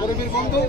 গরিবের বন্ধু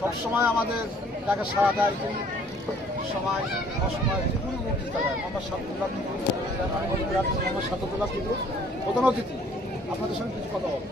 সবসময় আমাদের তাকে সারা দেয়, সময় অসময় যে কোনো মুক্তি থাকায় মোহাম্মদ সাদুল্লাহ মোহাম্মদ সাদুল্লাহ কিন্তু প্রধান অতিথি। আপনাদের সঙ্গে কিছু কথা বলবো।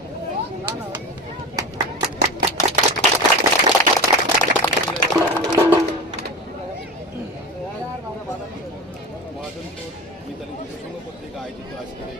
মহাজনপুর মিতালি যুব সংঘ কর্তৃক আয়োজিত আজকের এই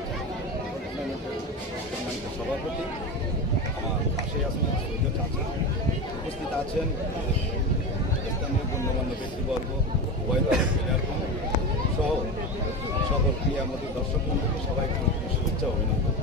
সম্মানিত সভাপতি আমার পাশেই আছেন সৈয়দ চাচা, উপস্থিত আছেন স্থানীয় গণ্যমান্য ব্যক্তিবর্গ, প্লেয়ারগণ সহ সকল ক্রীড়ামোদী দর্শক বন্ধুকে সবাইকে শুভেচ্ছা অভিনন্দন।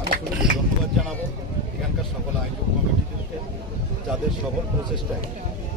আমি শুরুতে ধন্যবাদ জানাবো এখানকার সকল আয়োজক কমিটিদেরকে, যাদের সফল প্রচেষ্টায়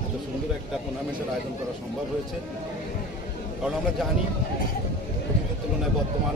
এত সুন্দর একটা টুর্নামেন্টের আয়োজন করা সম্ভব হয়েছে। কারণ আমরা জানি অতীতের তুলনায় বর্তমান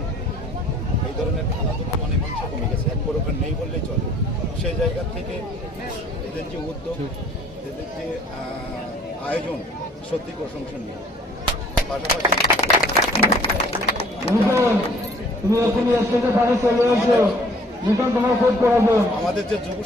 এই ধরনের খেলাধুলা অনেক অংশ কমে গেছে, এক প্রকার নেই বললেই চলে। সেই জায়গা থেকে এদের যে উদ্যোগ, এদের যে আয়োজন সত্যি প্রশংসনীয়। পাশাপাশি আমাদের যে যুব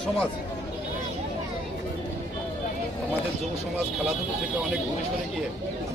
সমাজ, খেলাধুলো থেকে অনেক দূরে সরে গিয়ে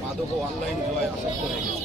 মাদক ও অনলাইন জুয়ায় আসক্ত হয়ে গেছে,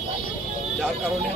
যার কারণে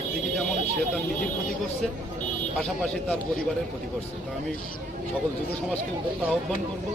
একদিকে যেমন সে তার নিজের ক্ষতি করছে, পাশাপাশি তার পরিবারের ক্ষতি করছে। তো আমি সকল যুব সমাজকে উদ্যোক্ত আহ্বান করব,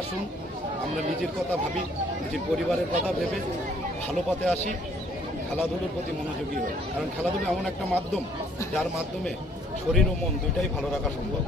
আসুন আমরা নিজের কথা ভাবি, নিজের পরিবারের কথা ভেবে ভালো পথে আসি, খেলাধুলোর প্রতি মনোযোগী হই। কারণ খেলাধুলো এমন একটা মাধ্যম যার মাধ্যমে শরীর ও মন দুইটাই ভালো রাখা সম্ভব।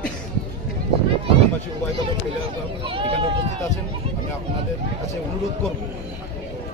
পাশাপাশি উভয় দলের প্লেয়াররা এখানে উপস্থিত আছেন। আমি আপনাদের কাছে অনুরোধ করব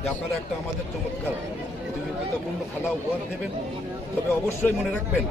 যে আপনারা একটা আমাদের চমৎকার প্রতিযোগিতাপূর্ণ খেলা উপহার দেবেন। তবে অবশ্যই মনে রাখবেন,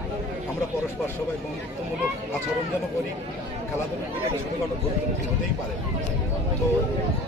আমরা পরস্পর সবাই বন্ধুত্বমূলক আচরণ যেন করি। খেলাধুলার ভিতরে ছোটোখাটো ভুল হতেই পারে। তো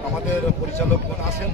আমাদের পরিচালকগণ আছেন,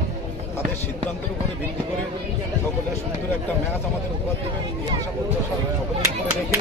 তাদের সিদ্ধান্তের উপরে ভিত্তি করে সকলের সুন্দর একটা ম্যাচ আমাদের উপহার দেবেন এই আশা প্রত্যাশা সকলের উপরে রেখে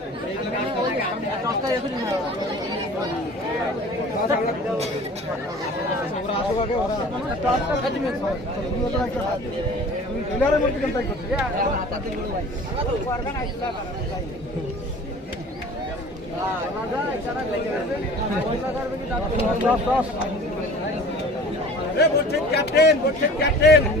ক্যাপ্টেন ক্যাপ্টেন ক্যাপ্টেন